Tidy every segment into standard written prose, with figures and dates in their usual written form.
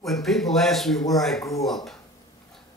When people ask me where I grew up,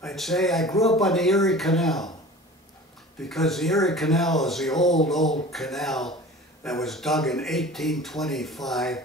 I'd say I grew up on the Erie Canal, because the Erie Canal is the old canal that was dug in 1825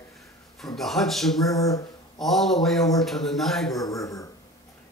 from the Hudson River all the way over to the Niagara River.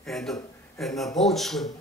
And the boats would,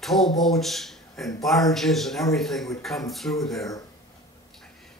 towboats and barges and everything would come through there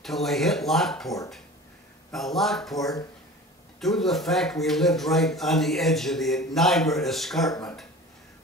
till they hit Lockport. Now Lockport, due to the fact we lived right on the edge of the Niagara Escarpment,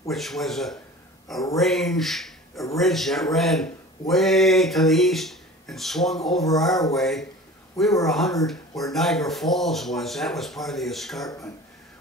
which was a ridge that ran way to the east and swung over our way. We were 100, where Niagara Falls was, that was part of the escarpment.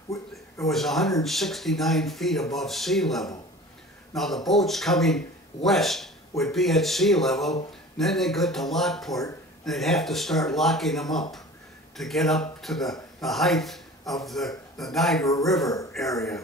It was 169 feet above sea level. Now the boats coming west would be at sea level, and then they go to Lockport, and they'd have to start locking them up to get up to the height of the Niagara River area.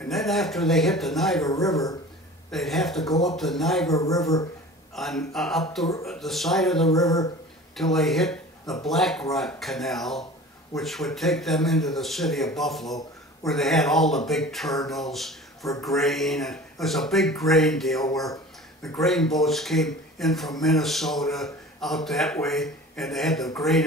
And then after they hit the Niagara River, they'd have to go up the Niagara River on up the side of the river till they hit the Black Rock Canal, which would take them into the city of Buffalo, where they had all the big terminals for grain. And it was a big grain deal where the grain boats came in from Minnesota out that way, and they had the grain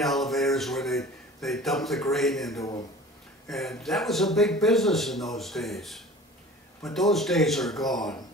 elevators where they dumped the grain into them. And that was a big business in those days. But those days are gone.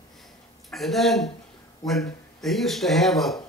And then when they used to have a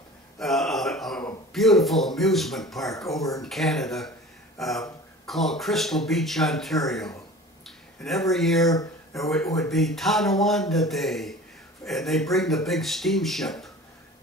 beautiful amusement park over in Canada called Crystal Beach, Ontario. And every year it would be Tonawanda Day, and they bring the big steamship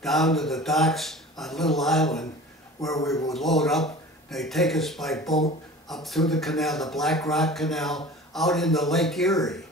down to the docks on Little Island where we would load up. They take us by boat up through the canal, the Black Rock Canal, out into Lake Erie,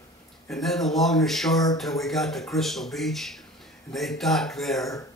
and then along the shore till we got to Crystal Beach, and they docked there.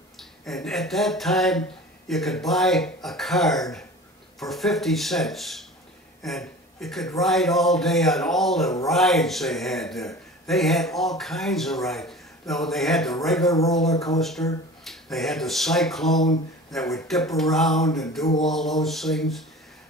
And at that time, you could buy a card for 50 cents, and you could ride all day on all the rides they had there. They had all kinds of rides. They had the regular roller coaster, they had the cyclone that would dip around and do all those things.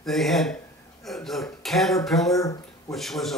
They had the Caterpillar, which was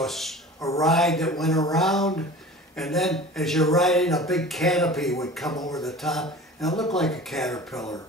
a ride that went around, and then as you're riding, a big canopy would come over the top, and it looked like a caterpillar.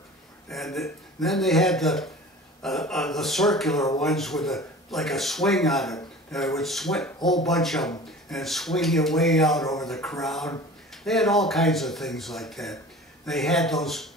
And then they had the circular ones with like a swing on it. They would swing, a whole bunch of them, and swing you way out over the crowd. They had all kinds of things like that. They had those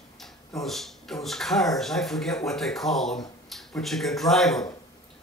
cars, I forget what they call them, but you could drive them.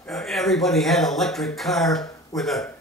Everybody had an electric car with a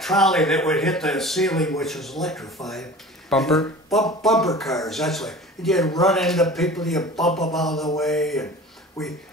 trolley that would hit the ceiling, which was electrified. Bumper? Bumper cars, that's right. And you'd run into people, you'd bump them out of the way,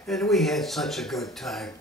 and we had such a good time.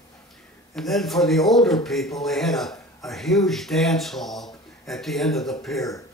And then for the older people, they had a huge dance hall at the end of the pier.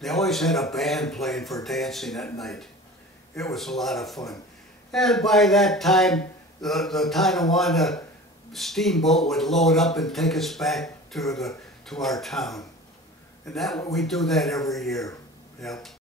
They always had a band playing for dancing at night. It was a lot of fun. And by that time, the Tonawanda steamboat would load up and take us back to our town. And we do that every year. Yep.